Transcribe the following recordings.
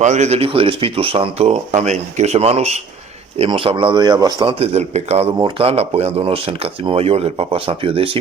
Padre, del Hijo y del Espíritu Santo. Amén. Queridos hermanos, hemos hablado ya bastante del pecado mortal, apoyándonos en el Catecismo Mayor del Papa San Pío X,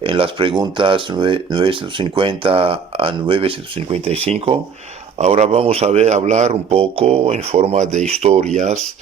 en las preguntas 950 a 955. Ahora vamos a hablar un poco en forma de historias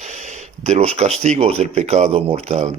de los castigos del pecado mortal,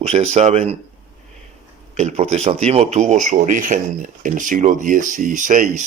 Ustedes saben, el protestantismo tuvo su origen en el siglo XVI,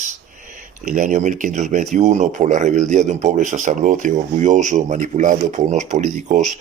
el año 1521, por la rebeldía de un pobre sacerdote orgulloso, manipulado por unos políticos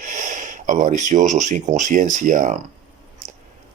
avariciosos sin conciencia.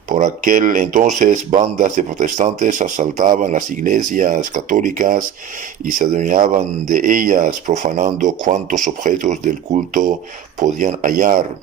Por aquel entonces, bandas de protestantes asaltaban las iglesias católicas y se adueñaban de ellas, profanando cuantos objetos del culto podían hallar.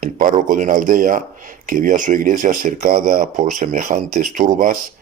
El párroco de una aldea, que vio a su iglesia cercada por semejantes turbas,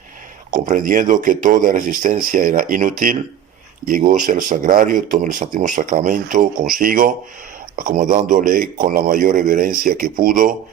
comprendiendo que toda resistencia era inútil, llegóse al sagrario, tomó el Santísimo Sacramento consigo, acomodándole con la mayor reverencia que pudo,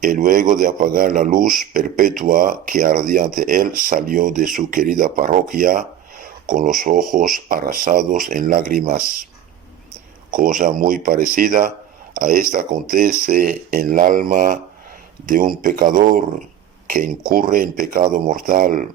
y luego de apagar la luz perpetua que ardía ante él, salió de su querida parroquia con los ojos arrasados en lágrimas. Cosa muy parecida a esta acontece en el alma de un pecador que incurre en pecado mortal.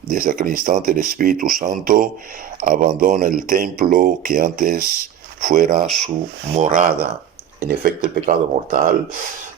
Desde aquel instante el Espíritu Santo abandona el templo que antes fuera su morada. En efecto, el pecado mortal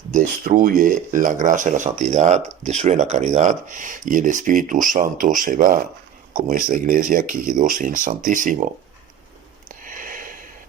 destruye la gracia y la santidad, destruye la caridad, y el Espíritu Santo se va, como esta iglesia que quedó sin Santísimo.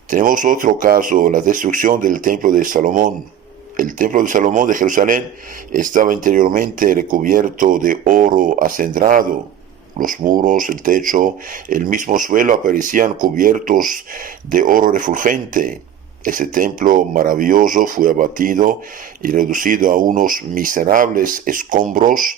Tenemos otro caso, la destrucción del templo de Salomón. El templo de Salomón de Jerusalén estaba interiormente recubierto de oro acendrado. Los muros, el techo, el mismo suelo aparecían cubiertos de oro refulgente. Ese templo maravilloso fue abatido y reducido a unos miserables escombros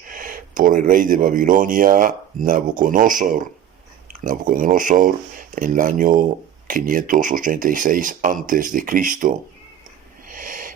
por el rey de Babilonia, Nabucodonosor. Nabucodonosor en el año 586 a.C.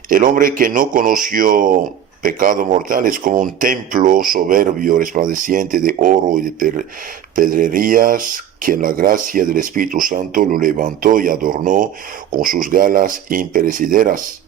El hombre que no conoció pecado mortal es como un templo soberbio, resplandeciente de oro y de pedrerías, que en la gracia del Espíritu Santo lo levantó y adornó con sus galas imperecederas.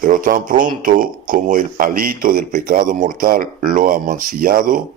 Pero tan pronto como el hálito del pecado mortal lo ha mancillado,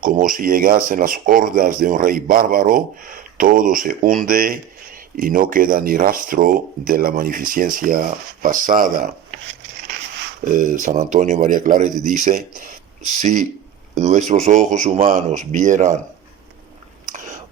como si llegasen las hordas de un rey bárbaro, todo se hunde y no queda ni rastro de la magnificencia pasada. San Antonio María Claret dice: si nuestros ojos humanos vieran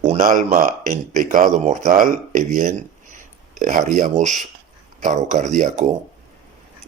un alma en pecado mortal, bien, haríamos paro cardíaco.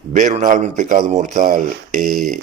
Ver un alma en pecado mortal y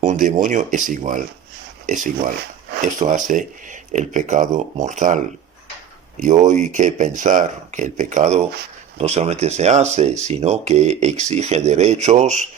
un demonio es igual. Esto hace el pecado mortal. Y hoy hay que pensar que el pecado no solamente se hace, sino que exige derechos,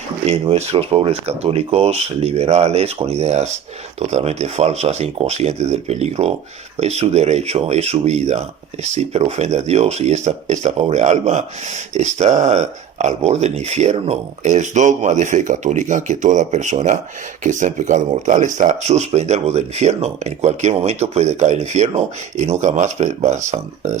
y nuestros pobres católicos liberales, con ideas totalmente falsas, inconscientes del peligro, es su derecho, es su vida. Sí, pero ofende a Dios, y esta pobre alma está al borde del infierno. Es dogma de fe católica que toda persona que está en pecado mortal está suspendida al borde del infierno. En cualquier momento puede caer en el infierno y nunca más va a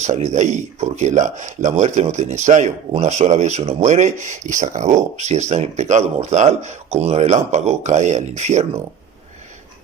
salir de ahí, porque la muerte no tiene ensayo. Una sola vez uno muere y se acabó. Si está en pecado mortal, como un relámpago, cae al infierno.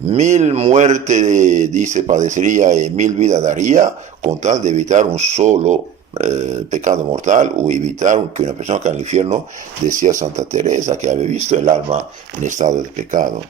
1000 muertes, dice, padecería, y 1000 vidas daría con tal de evitar un solo pecado mortal, o evitar que una persona caiga al infierno, decía Santa Teresa, que había visto el alma en estado de pecado.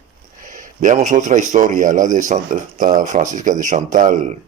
Veamos otra historia, la de Santa Francisca de Chantal.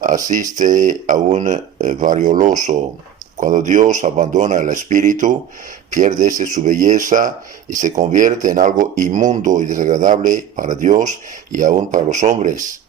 Asiste a un varioloso. Cuando Dios abandona el espíritu, pierde su belleza y se convierte en algo inmundo y desagradable para Dios y aún para los hombres.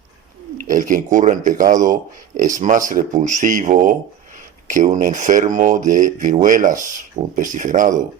El que incurre en pecado es más repulsivo que un enfermo de viruelas, un pestiferado.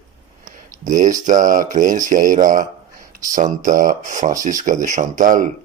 De esta creencia era Santa Francisca de Chantal,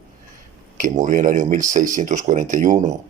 que murió en el año 1641.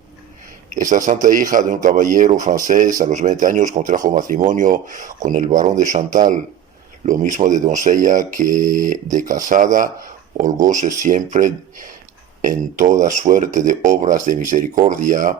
Esa santa hija de un caballero francés, a los 20 años contrajo matrimonio con el barón de Chantal, lo mismo de doncella que de casada, holgóse siempre en toda suerte de obras de misericordia,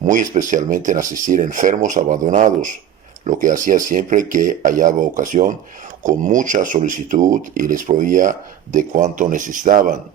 muy especialmente en asistir a enfermos abandonados, lo que hacía siempre que hallaba ocasión, con mucha solicitud, y les proveía de cuanto necesitaban.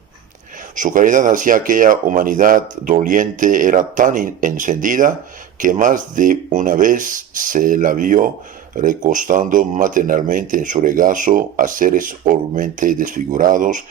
Su caridad hacia aquella humanidad doliente era tan encendida que más de una vez se la vio recostando maternalmente en su regazo a seres horriblemente desfigurados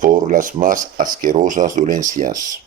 por las más asquerosas dolencias.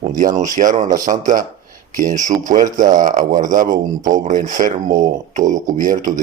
Un día anunciaron a la santa que en su puerta aguardaba un pobre enfermo todo cubierto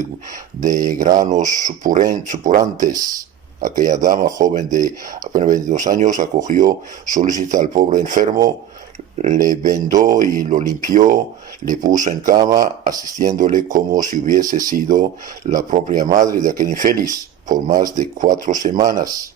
de granos supurantes. Aquella dama joven de apenas 22 años acogió solícita al pobre enfermo, le vendó y lo limpió, le puso en cama, asistiéndole como si hubiese sido la propia madre de aquel infeliz por más de 4 semanas.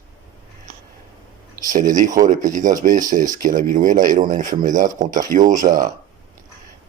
Se le dijo repetidas veces que la viruela era una enfermedad contagiosa,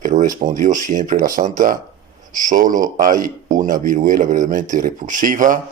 pero respondió siempre la santa: solo hay una viruela verdaderamente repulsiva,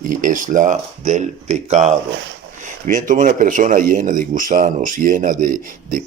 y es la del pecado. Bien, toma una persona llena de gusanos, llena de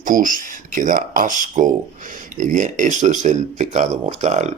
pus, que da asco. Y bien, eso es el pecado mortal.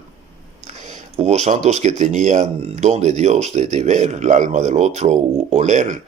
Hubo santos que tenían don de Dios de ver el alma del otro, u oler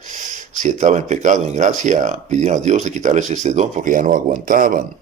si estaba en pecado, en gracia, pidieron a Dios de quitarles este don porque ya no aguantaban.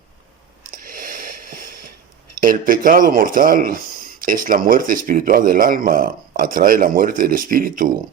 El pecado mortal es la muerte espiritual del alma, atrae la muerte del espíritu.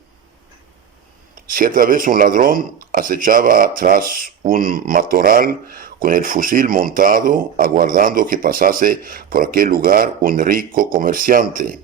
Cierta vez un ladrón acechaba tras un matorral con el fusil montado, aguardando que pasase por aquel lugar un rico comerciante.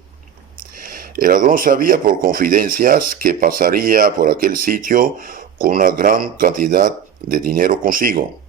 El ladrón sabía por confidencias que pasaría por aquel sitio con una gran cantidad de dinero consigo.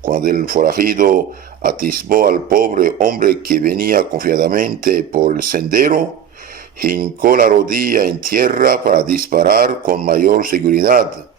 Cuando el forajido atisbó al pobre hombre que venía confiadamente por el sendero, hincó la rodilla en tierra para disparar con mayor seguridad.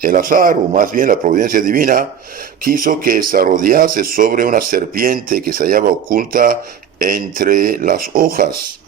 El azar, o más bien la providencia divina, quiso que se arrodillase sobre una serpiente que se hallaba oculta entre las hojas.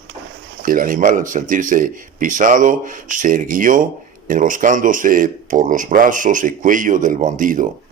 El animal, al sentirse pisado, se irguió, enroscándose por los brazos y cuello del bandido.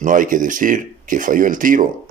No hay que decir que falló el tiro.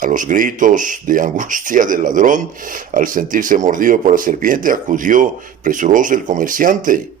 A los gritos de angustia del ladrón, al sentirse mordido por la serpiente, acudió presuroso el comerciante.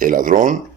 El ladrón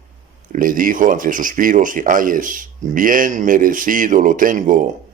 le dijo entre suspiros y ayes: bien merecido lo tengo,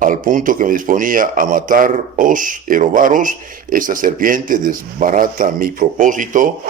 al punto que me disponía a mataros y robaros. Esta serpiente desbarata mi propósito,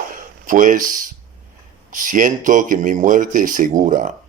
pues siento que mi muerte es segura.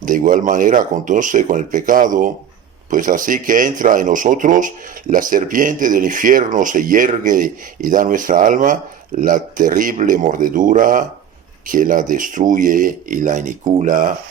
De igual manera acontece con el pecado, pues así que entra en nosotros, la serpiente del infierno se yergue y da a nuestra alma la terrible mordedura que la destruye y la anicula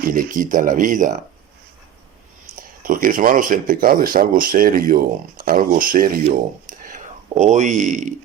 y le quita la vida. Entonces, queridos hermanos, el pecado es algo serio, algo serio. Hoy,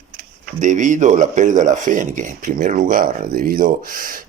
debido a la pérdida de la fe, en primer lugar, debido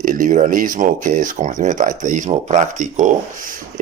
al liberalismo que es completamente ateísmo práctico,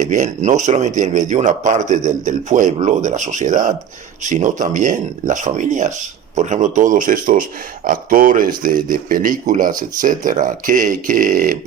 bien, no solamente invadió una parte del pueblo, de la sociedad, sino también las familias. Por ejemplo, todos estos actores de películas, etcétera, ¿qué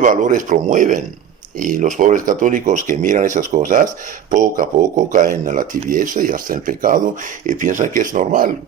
valores promueven? Y los pobres católicos que miran esas cosas, poco a poco caen en la tibieza y hasta en el pecado, y piensan que es normal.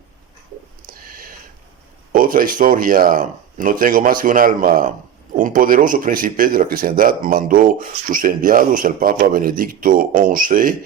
Otra historia: no tengo más que un alma. Un poderoso príncipe de la cristiandad mandó sus enviados al Papa Benedicto XI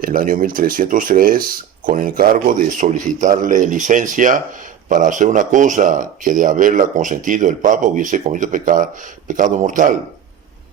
en el año 1303 con encargo de solicitarle licencia para hacer una cosa que, de haberla consentido el Papa, hubiese cometido pecado mortal.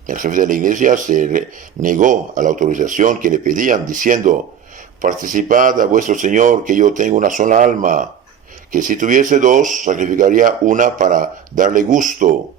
El jefe de la iglesia se negó a la autorización que le pedían, diciendo: participad a vuestro Señor que yo tengo una sola alma, que si tuviese dos, sacrificaría una para darle gusto.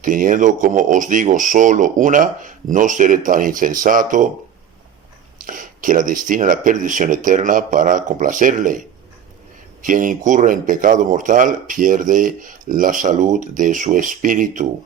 Teniendo, como os digo, solo una, no seré tan insensato que la destine a la perdición eterna para complacerle. Quien incurre en pecado mortal pierde la salud de su espíritu.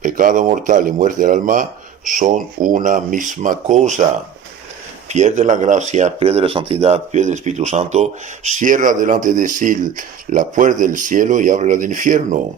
Pecado mortal y muerte del alma son una misma cosa. Pierde la gracia, pierde la santidad, pierde el Espíritu Santo, cierra delante de sí la puerta del cielo y abre la del infierno.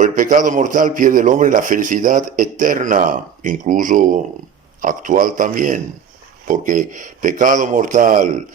Por el pecado mortal pierde el hombre la felicidad eterna, incluso actual también, porque pecado mortal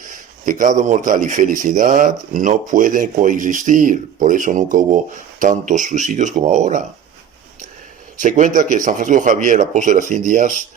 y felicidad no pueden coexistir, por eso nunca hubo tantos suicidios como ahora. Se cuenta que San Francisco Javier, apóstol de las Indias,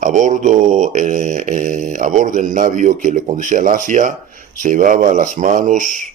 a bordo del navío que le conducía al Asia, se lavaba las manos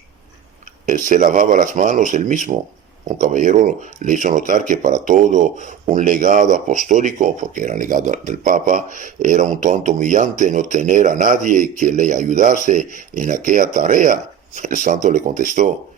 él mismo. Un caballero le hizo notar que para todo un legado apostólico, porque era legado del Papa, era un tanto humillante no tener a nadie que le ayudase en aquella tarea. El santo le contestó: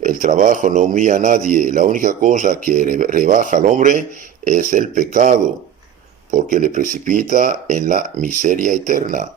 el trabajo no humilla a nadie, la única cosa que rebaja al hombre es el pecado, porque le precipita en la miseria eterna.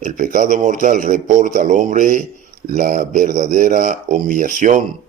El pecado mortal reporta al hombre la verdadera humillación.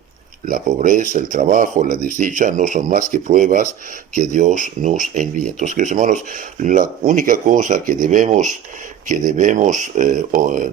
La pobreza, el trabajo, la desdicha no son más que pruebas que Dios nos envía. Entonces, queridos hermanos, la única cosa que debemos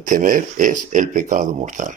temer es el pecado mortal.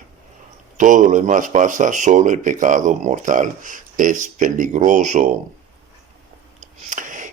Todo lo demás pasa, solo el pecado mortal es peligroso.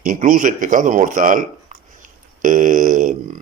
Incluso el pecado mortal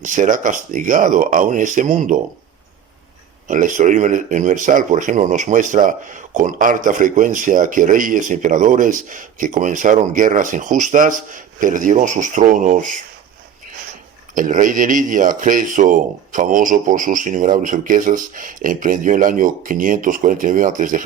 será castigado aún en este mundo. La historia universal, por ejemplo, nos muestra con harta frecuencia que reyes e emperadores que comenzaron guerras injustas perdieron sus tronos. El rey de Lidia, Creso, famoso por sus innumerables riquezas, emprendió en el año 549 a.C.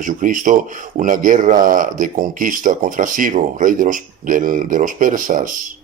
una guerra de conquista contra Ciro, rey de los persas.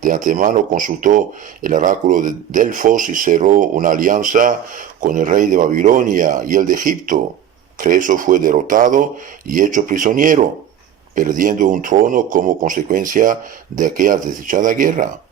De antemano consultó el oráculo de Delfos y cerró una alianza con el rey de Babilonia y el de Egipto. Creso fue derrotado y hecho prisionero, perdiendo un trono como consecuencia de aquella desdichada guerra.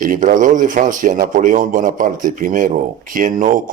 El emperador de Francia, Napoleón Bonaparte I, quien no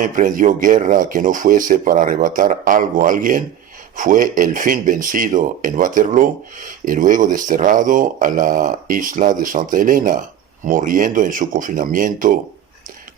emprendió guerra que no fuese para arrebatar algo a alguien, fue el fin vencido en Waterloo y luego desterrado a la isla de Santa Elena, muriendo en su confinamiento.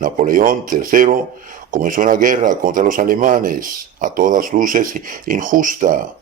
Napoleón III comenzó una guerra contra los alemanes, a todas luces injusta.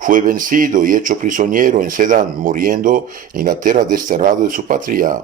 Fue vencido y hecho prisionero en Sedan, muriendo en Inglaterra desterrado de su patria.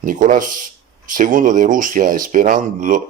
Nicolás II de Rusia esperanzó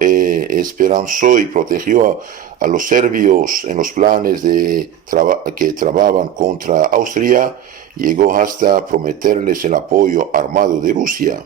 y protegió a los serbios en los planes que trababan contra Austria, llegó hasta prometerles el apoyo armado de Rusia.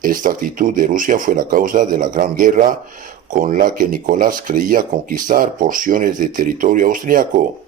Esta actitud de Rusia fue la causa de la gran guerra con la que Nicolás creía conquistar porciones de territorio austriaco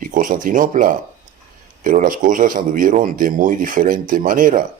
y Constantinopla, pero las cosas anduvieron de muy diferente manera.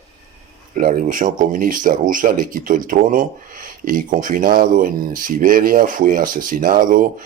La revolución comunista rusa le quitó el trono y, confinado en Siberia, fue asesinado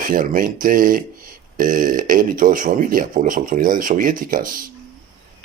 finalmente él y toda su familia por las autoridades soviéticas.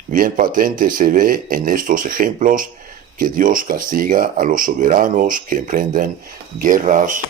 Bien patente se ve en estos ejemplos que Dios castiga a los soberanos que emprenden guerras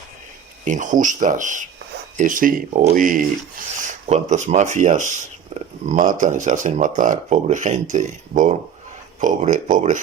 injustas. Sí, hoy cuántas mafias matan y se hacen matar, pobre gente, pobre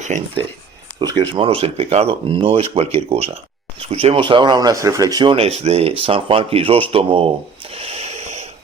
gente. Los queridos hermanos, el pecado no es cualquier cosa. Escuchemos ahora unas reflexiones de San Juan Crisóstomo,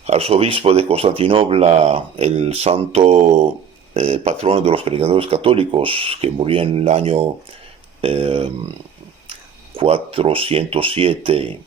arzobispo de Constantinopla, el santo patrono de los predicadores católicos, que murió en el año 407.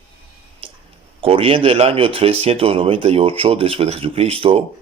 Corriendo el año 398 después de Jesucristo,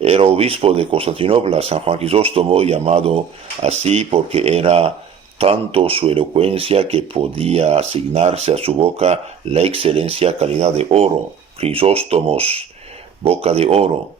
era obispo de Constantinopla San Juan Crisóstomo, llamado así porque era tanto su elocuencia que podía asignarse a su boca la excelencia calidad de oro, Crisóstomos, boca de oro.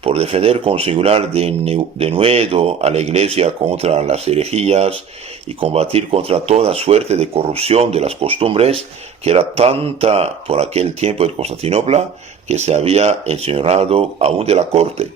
Por defender con singular denuedo a la Iglesia contra las herejías y combatir contra toda suerte de corrupción de las costumbres, que era tanta por aquel tiempo en Constantinopla, que se había enseñoreado aún de la corte.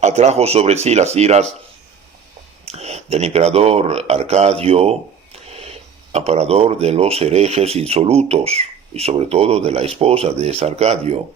Atrajo sobre sí las iras del emperador Arcadio, amparador de los herejes insolutos, y sobre todo de la esposa de ese Arcadio.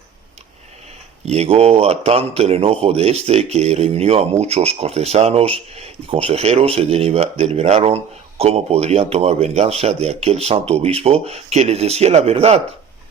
Llegó a tanto el enojo de éste que reunió a muchos cortesanos y consejeros y deliberaron cómo podrían tomar venganza de aquel santo obispo que les decía la verdad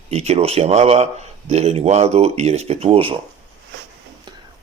y que los llamaba deslenguado y irrespetuoso.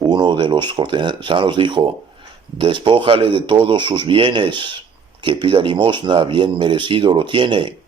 Uno de los cortesanos dijo: despójale de todos sus bienes, que pida limosna, bien merecido lo tiene.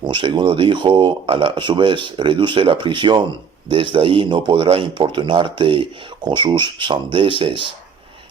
Un segundo dijo a su vez: reduce la prisión, desde ahí no podrá importunarte con sus sandeces.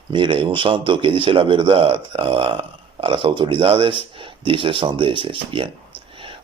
Mire, un santo que dice la verdad a las autoridades dice sandeces. Bien.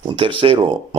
Un tercero: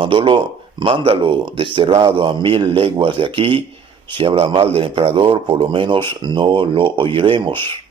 mándalo desterrado a 1000 leguas de aquí. Si habla mal del emperador, por lo menos no lo oiremos.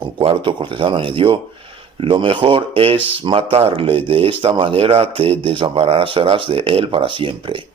Un cuarto cortesano añadió: lo mejor es matarle, de esta manera te desampararás de él para siempre.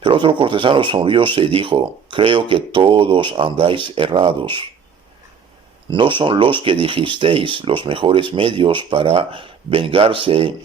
Pero otro cortesano sonrióse y dijo: creo que todos andáis errados. ¿No son los que dijisteis los mejores medios para vengarse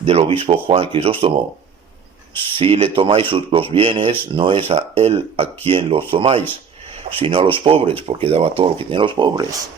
del obispo Juan Crisóstomo? Si le tomáis los bienes, no es a él a quien los tomáis, sino a los pobres, porque daba todo lo que tenían los pobres.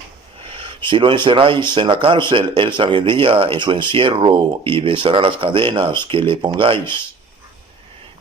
Si lo encerráis en la cárcel, él saldría en su encierro y besará las cadenas que le pongáis.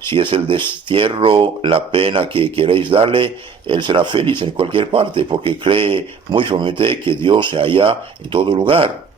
Si es el destierro la pena que queréis darle, él será feliz en cualquier parte, porque cree muy firmemente que Dios se halla en todo lugar.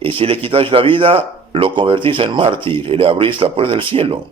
Y si le quitáis la vida, lo convertís en mártir y le abrís la puerta del cielo.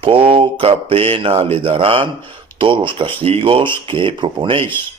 Poca pena le darán todos los castigos que proponéis.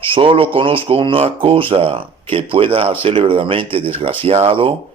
Solo conozco una cosa que pueda hacerle verdaderamente desgraciado: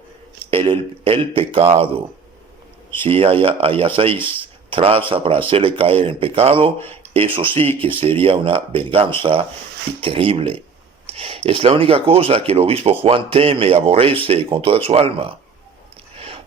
el pecado. Si hallaseis traza para hacerle caer en pecado, eso sí que sería una venganza y terrible. Es la única cosa que el obispo Juan teme y aborrece con toda su alma.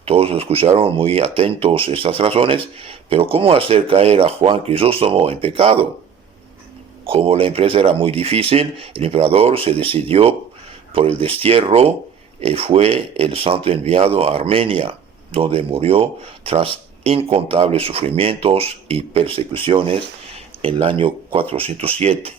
Todos escucharon muy atentos estas razones, pero ¿cómo hacer caer a Juan Crisóstomo en pecado? Como la empresa era muy difícil, el emperador se decidió por el destierro y fue el santo enviado a Armenia, donde murió tras incontables sufrimientos y persecuciones en el año 407.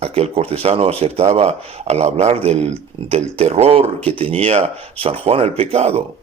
Aquel cortesano acertaba al hablar del terror que tenía San Juan al pecado.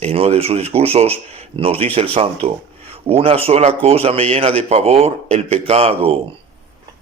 En uno de sus discursos nos dice el santo: una sola cosa me llena de pavor, el pecado.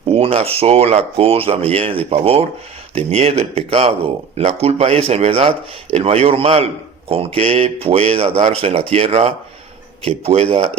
Una sola cosa me llena de pavor, de miedo, el pecado. La culpa es, en verdad, el mayor mal con que pueda darse en la tierra, nada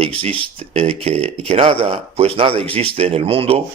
existe en el mundo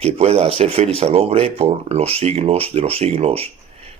que pueda hacer feliz al hombre por los siglos de los siglos.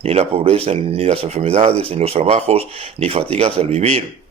Ni la pobreza, ni las enfermedades, ni los trabajos, ni fatigas al vivir.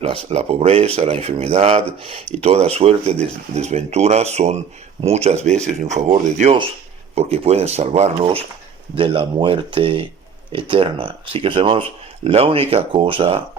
La pobreza, la enfermedad y toda suerte de desventuras son muchas veces un favor de Dios, porque pueden salvarnos de la muerte eterna. Así que, hermanos, la única cosa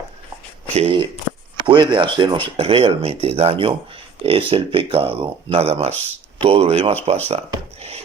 que puede hacernos realmente daño es el pecado, nada más. Todo lo demás pasa.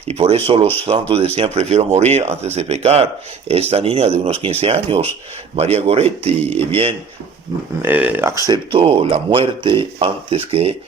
Y por eso los santos decían: prefiero morir antes de pecar. Esta niña de unos 15 años, María Goretti, aceptó la muerte antes que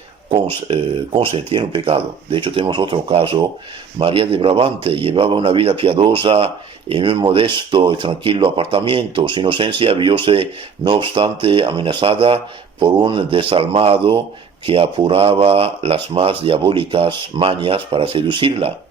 consentir un pecado. De hecho, tenemos otro caso. María de Brabante llevaba una vida piadosa en un modesto y tranquilo apartamento. Su inocencia vióse, no obstante, amenazada por un desalmado que apuraba las más diabólicas mañas para seducirla.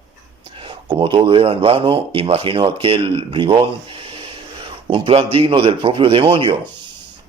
Como todo era en vano, imaginó aquel bribón un plan digno del propio demonio.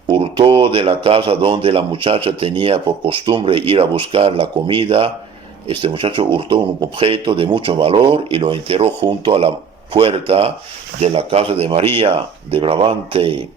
Hurtó de la casa donde la muchacha tenía por costumbre ir a buscar la comida. Este muchacho hurtó un objeto de mucho valor y lo enterró junto a la puerta de la casa de María de Brabante,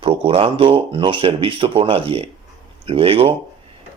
procurando no ser visto por nadie. Luego,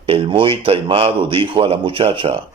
el muy taimado dijo a la muchacha: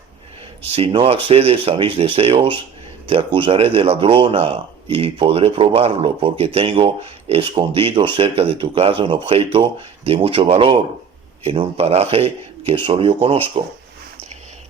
si no accedes a mis deseos, te acusaré de ladrona y podré probarlo, porque tengo escondido cerca de tu casa un objeto de mucho valor, en un paraje que solo yo conozco.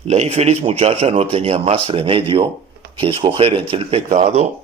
La infeliz muchacha no tenía más remedio que escoger entre el pecado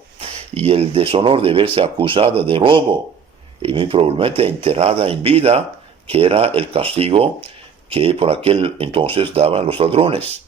y el deshonor de verse acusada de robo, y muy probablemente enterrada en vida, que era el castigo que por aquel entonces daban los ladrones.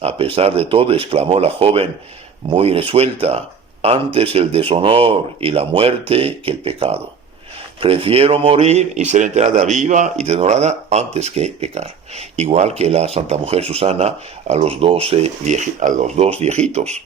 A pesar de todo, exclamó la joven muy resuelta: antes el deshonor y la muerte que el pecado. Prefiero morir y ser enterrada viva y devorada antes que pecar. Igual que la Santa Mujer Susana a los dos viejitos.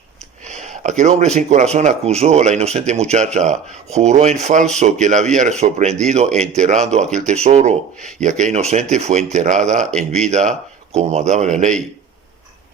Aquel hombre sin corazón acusó a la inocente muchacha, juró en falso que la había sorprendido enterrando aquel tesoro, y aquella inocente fue enterrada en vida como mandaba la ley.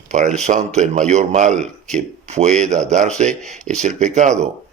Para el santo el mayor mal que pueda darse es el pecado.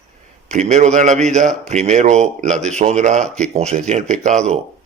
Primero da la vida, primero la deshonra que consentía en el pecado.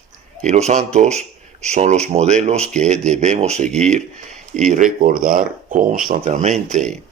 Y los santos son los modelos que debemos seguir y recordar constantemente.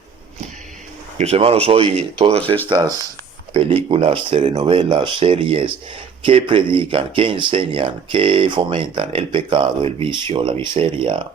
Mis hermanos, hoy todas estas películas, telenovelas, series que predican, que enseñan, que fomentan el pecado, el vicio, la miseria.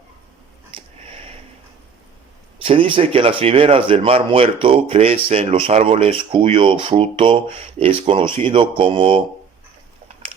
Se dice que en las riberas del Mar Muerto crecen los árboles cuyo fruto es conocido como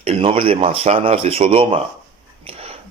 el nombre de manzanas de Sodoma.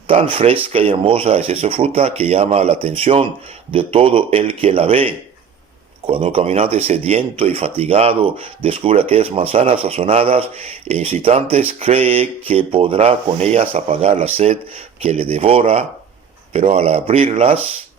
Tan fresca y hermosa es esa fruta que llama la atención de todo el que la ve. Cuando un caminante sediento y fatigado descubre aquellas manzanas sazonadas e incitantes, cree que podrá con ellas apagar la sed que le devora, pero al abrirlas,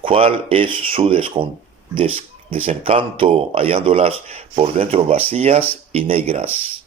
¿cuál es su desencanto hallándolas por dentro vacías y negras?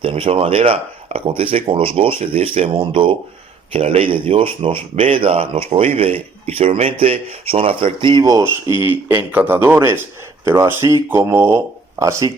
De la misma manera, acontece con los goces de este mundo que la ley de Dios nos veda, nos prohíbe. Exteriormente son atractivos y encantadores, pero así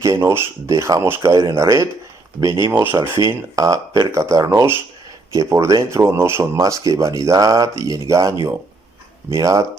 que nos dejamos caer en la red, venimos al fin a percatarnos que por dentro no son más que vanidad y engaño. Mirad,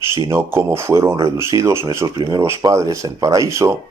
sino cómo fueron reducidos nuestros primeros padres en paraíso.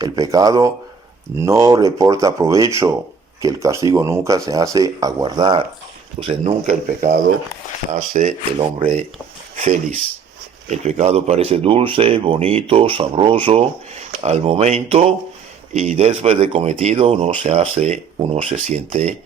El pecado no reporta provecho, que el castigo nunca se hace aguardar. Entonces nunca el pecado hace el hombre feliz. El pecado parece dulce, bonito, sabroso al momento, y después de cometido uno se siente,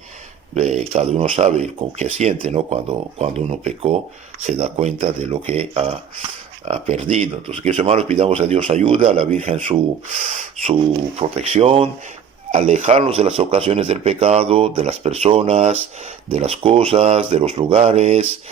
cada uno sabe con qué siente, ¿no? Cuando uno pecó, se da cuenta de lo que ha perdido. Entonces, queridos hermanos, pidamos a Dios ayuda, a la Virgen su protección, alejarnos de las ocasiones del pecado, de las personas, de las cosas, de los lugares,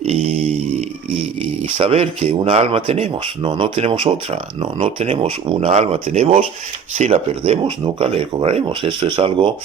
y saber que una alma tenemos, no tenemos otra, no tenemos una alma, tenemos, si la perdemos nunca la recobraremos. Esto es algo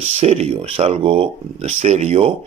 serio, es algo serio,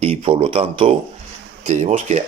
y por lo tanto tenemos que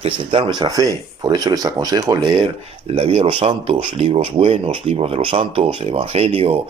presentar nuestra fe. Por eso les aconsejo leer la vida de los santos, libros buenos, libros de los santos, el Evangelio,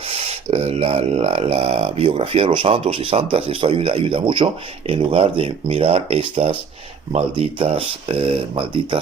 la biografía de los santos y santas. Esto ayuda mucho, en lugar de mirar estas malditas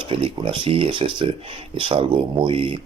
películas. Sí, es algo muy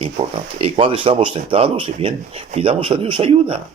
importante. Y cuando estamos tentados, si bien pidamos a Dios ayuda,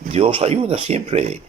Dios ayuda siempre.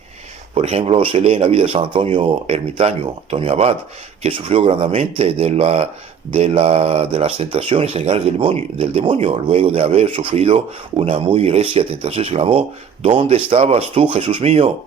Por ejemplo, se lee en la vida de San Antonio Ermitaño, Antonio Abad, que sufrió grandemente de las tentaciones engaños del demonio. Luego de haber sufrido una muy recia tentación, se clamó: ¿dónde estabas tú, Jesús mío?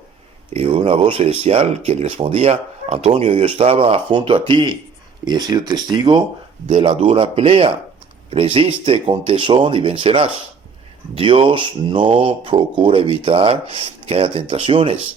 Y una voz celestial que le respondía: Antonio, yo estaba junto a ti y he sido testigo de la dura pelea. Resiste con tesón y vencerás. Dios no procura evitar que haya tentaciones,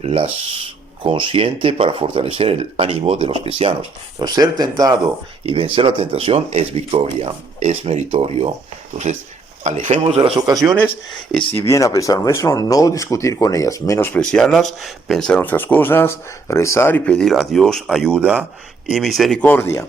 las consciente para fortalecer el ánimo de los cristianos. Pero ser tentado y vencer la tentación es victoria, es meritorio. Entonces, alejemos de las ocasiones, y si bien a pesar nuestro, no discutir con ellas, menospreciarlas, pensar en otras cosas, rezar y pedir a Dios ayuda y misericordia.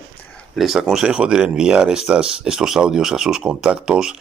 Les aconsejo de enviar estos audios a sus contactos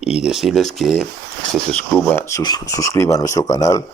y decirles que se suscriba a nuestro canal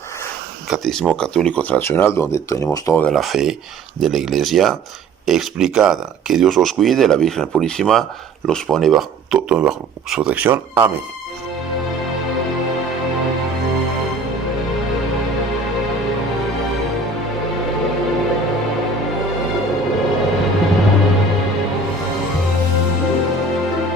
Catecismo Católico Tradicional, donde tenemos toda la fe de la Iglesia explicada. Que Dios los cuide, la Virgen Purísima los pone bajo su protección. Amén.